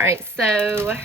All right, so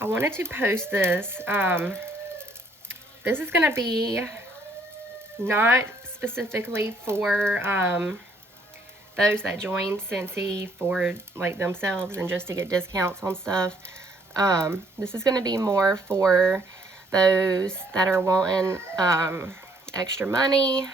I wanted to post this. This is going to be not specifically for those that joined Scentsy for like themselves and just to get discounts on stuff. This is going to be more for those that are wanting extra money,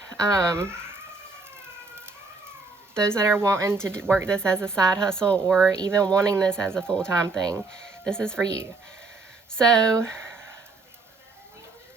those that are wanting to work this as a side hustle or even wanting this as a full-time thing. This is for you. So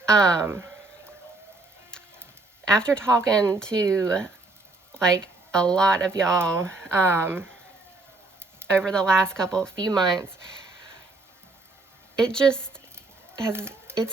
after talking to like a lot of y'all over the last few months, it's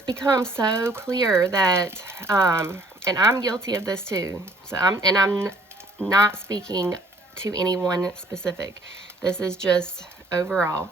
become so clear that and I'm guilty of this too. So I'm not speaking to anyone specific. This is just overall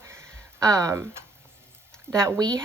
that we've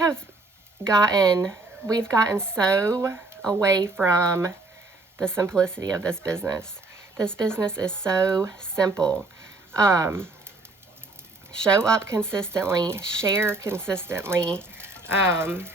gotten so away from the simplicity of this business. This business is so simple. Show up consistently, share consistently, and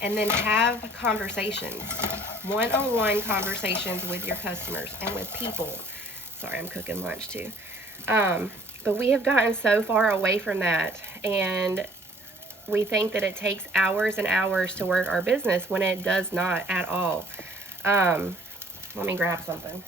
then have conversations, one-on-one conversations with your customers and with people. Sorry, I'm cooking lunch too. But we have gotten so far away from that, and we think that it takes hours and hours to work our business when it does not at all. Let me grab something.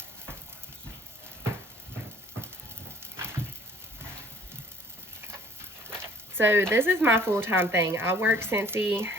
So this is my full-time thing. I work Scentsy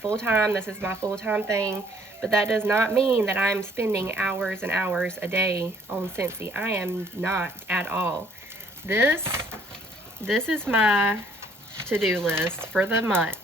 full-time. This is my full-time thing, but that does not mean that I'm spending hours and hours a day on Scentsy. I am not at all. This is my to-do list for the month,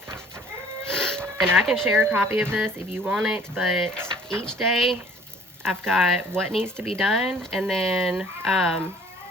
and I can share a copy of this if you want it, but each day I've got what needs to be done, and then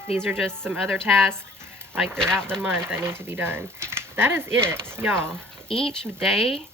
these are just some other tasks like throughout the month that need to be done. That is it, y'all. Each day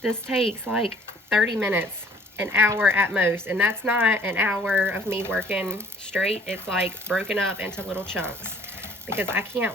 this takes like 30 minutes, an hour at most, and that's not an hour of me working straight. It's like broken up into little chunks because I can't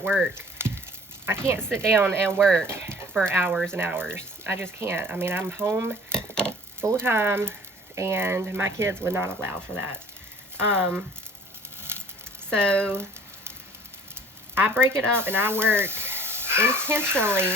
sit down and work for hours and hours. I just can't. I mean, I'm home full time and my kids would not allow for that. So I break it up and I work intentionally.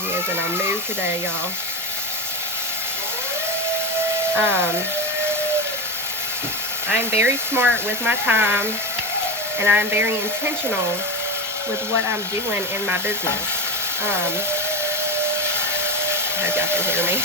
He is in a mood today, y'all. I'm very smart with my time, and I'm very intentional with what I'm doing in my business. I hope y'all can hear me.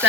So,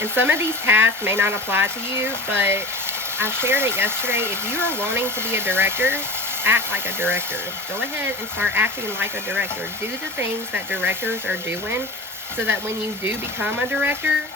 and some of these tasks may not apply to you, but I shared it yesterday. If you are wanting to be a director, act like a director. Go ahead and start acting like a director. Do the things that directors are doing so that when you do become a director,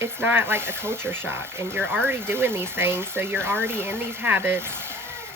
it's not like a culture shock. And you're already doing these things, so you're already in these habits.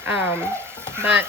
But,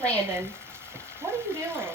Landon, what are you doing?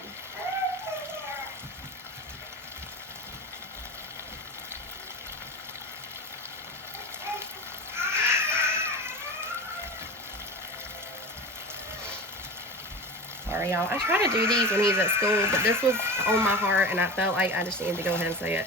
Sorry, y'all. I try to do these when he's at school, but this was on my heart, and I felt like I just needed to go ahead and say it.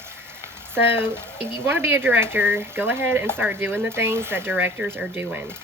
So, if you want to be a director, go ahead and start doing the things that directors are doing.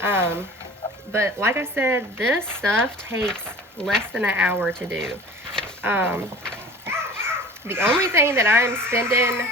But like I said, this stuff takes less than an hour to do. The only thing that I'm spending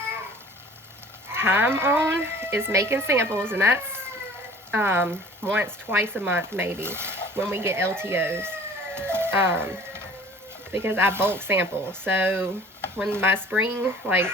time on is making samples, and that's twice a month maybe when we get LTOs. Because I bulk sample. So when my spring like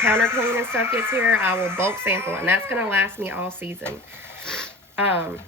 counter clean and stuff gets here, I will bulk sample, and that's gonna last me all season. Sorry,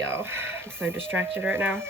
y'all. I'm so distracted right now.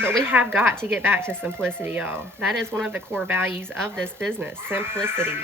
But we have got to get back to simplicity, y'all. That is one of the core values of this business, simplicity.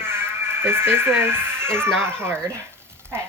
This business is not hard. Hey,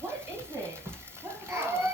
what is it? What the hell?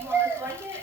You want this blanket?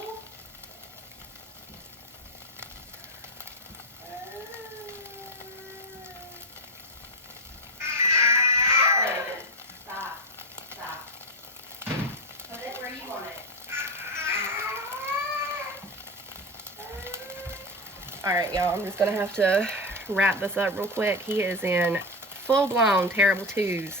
Alright, y'all, I'm just gonna have to wrap this up real quick. He is in full-blown terrible twos.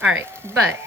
Alright, but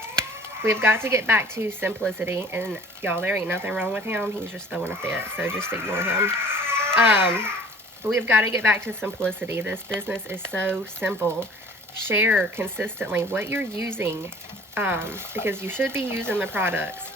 we've got to get back to simplicity, and y'all, there ain't nothing wrong with him. He's just throwing a fit, so just ignore him. But we've got to get back to simplicity. This business is so simple. Share consistently what you're using, because you should be using the products.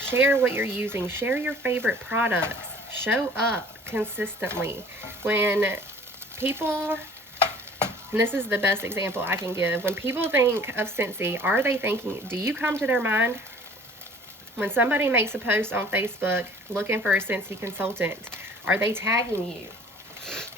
Share what you're using. Share your favorite products. Show up consistently. When people, and this is the best example I can give, when people think of Scentsy, are they thinking, do you come to their mind? When somebody makes a post on Facebook looking for a Scentsy consultant, are they tagging you?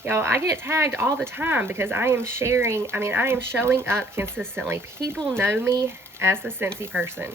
Y'all, I get tagged all the time because I am sharing, I am showing up consistently. People know me as the Scentsy person.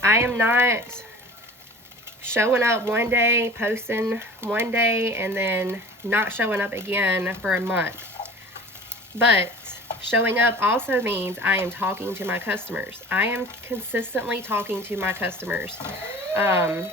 I am not showing up one day, posting one day, and then not showing up again for a month. But showing up also means I am talking to my customers. I am consistently talking to my customers. I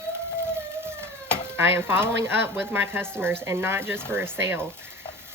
am following up with my customers, and not just for a sale.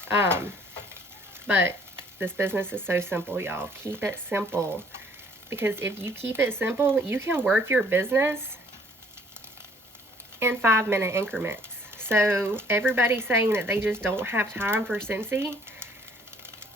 But this business is so simple, y'all. Keep it simple. Because if you keep it simple, you can work your business in 5-minute increments. So everybody saying that they just don't have time for Scentsy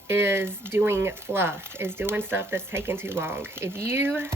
is doing fluff, is doing stuff that's taking too long. If you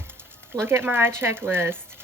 look at my checklist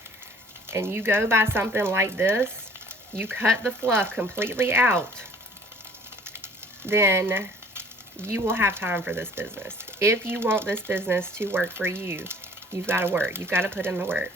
and you go by something like this, you cut the fluff completely out, then you will have time for this business. If you want this business to work for you, you've got to work. You've got to put in the work.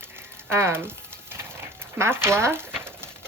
My fluff,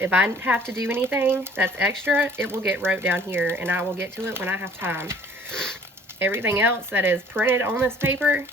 if I have to do anything that's extra, it will get wrote down here, and I will get to it when I have time. Everything else that is printed on this paper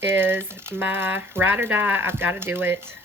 is my ride or die. I've got to do it.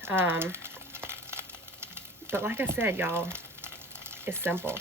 But like I said, y'all, it's simple.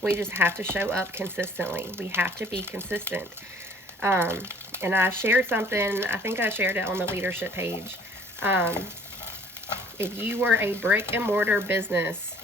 We just have to show up consistently. We have to be consistent. And I shared something, I think I shared it on the leadership page. If you were a brick and mortar business,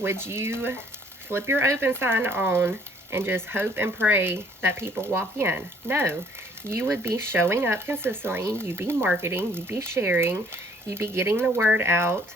would you flip your open sign on and just hope and pray that people walk in? No. You would be showing up consistently. You'd be marketing. You'd be sharing. You'd be getting the word out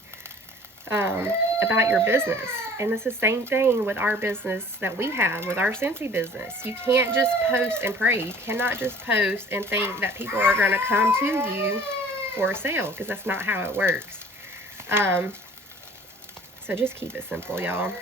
about your business. And it's the same thing with our business that we have, with our Scentsy business. You can't just post and pray. You cannot just post and think that people are going to come to you for a sale, because that's not how it works. So just keep it simple, y'all.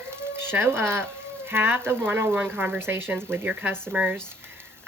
Show up. Have the one-on-one conversations with your customers.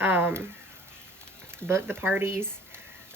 Book the parties.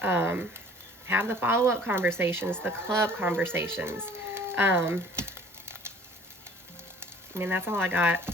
Have the follow-up conversations, the club conversations. That's all I got.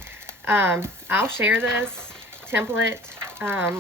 I'll share this template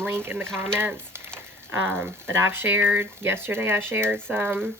link in the comments that I've shared. Yesterday I shared some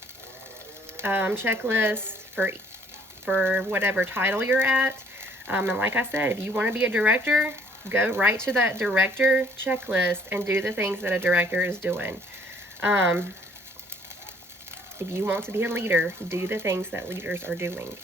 checklists for whatever title you're at. And like I said, if you want to be a director, go right to that director checklist and do the things that a director is doing. If you want to be a leader, do the things that leaders are doing.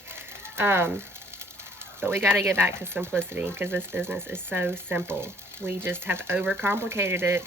But we got to get back to simplicity, because this business is so simple. We just have overcomplicated it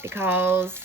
because,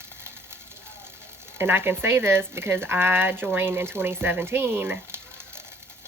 and I can say this because I joined in 2017,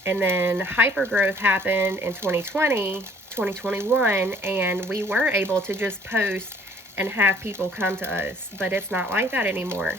and then hypergrowth happened in 2020, 2021, and we were able to just post and have people come to us. But it's not like that anymore.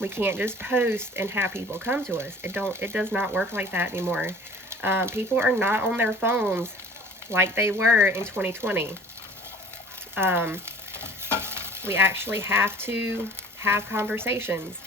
We can't just post and have people come to us. It does not work like that anymore. People are not on their phones like they were in 2020. We actually have to have conversations.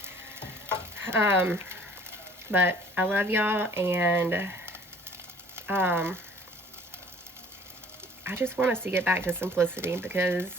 But I love y'all, and I just want us to get back to simplicity, because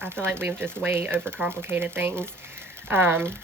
I feel like we've just way overcomplicated things. And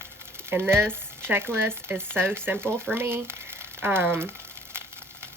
this checklist is so simple for me.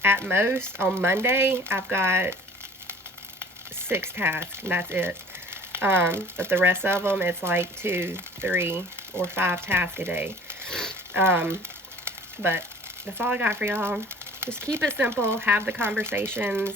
At most, on Monday, I've got 6 tasks, and that's it. But the rest of them, it's like 2, 3, or 5 tasks a day. But that's all I got for y'all. Just keep it simple, have the conversations,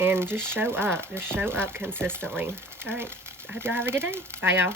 and just show up. Just show up consistently. All right. I hope y'all have a good day. Bye, y'all.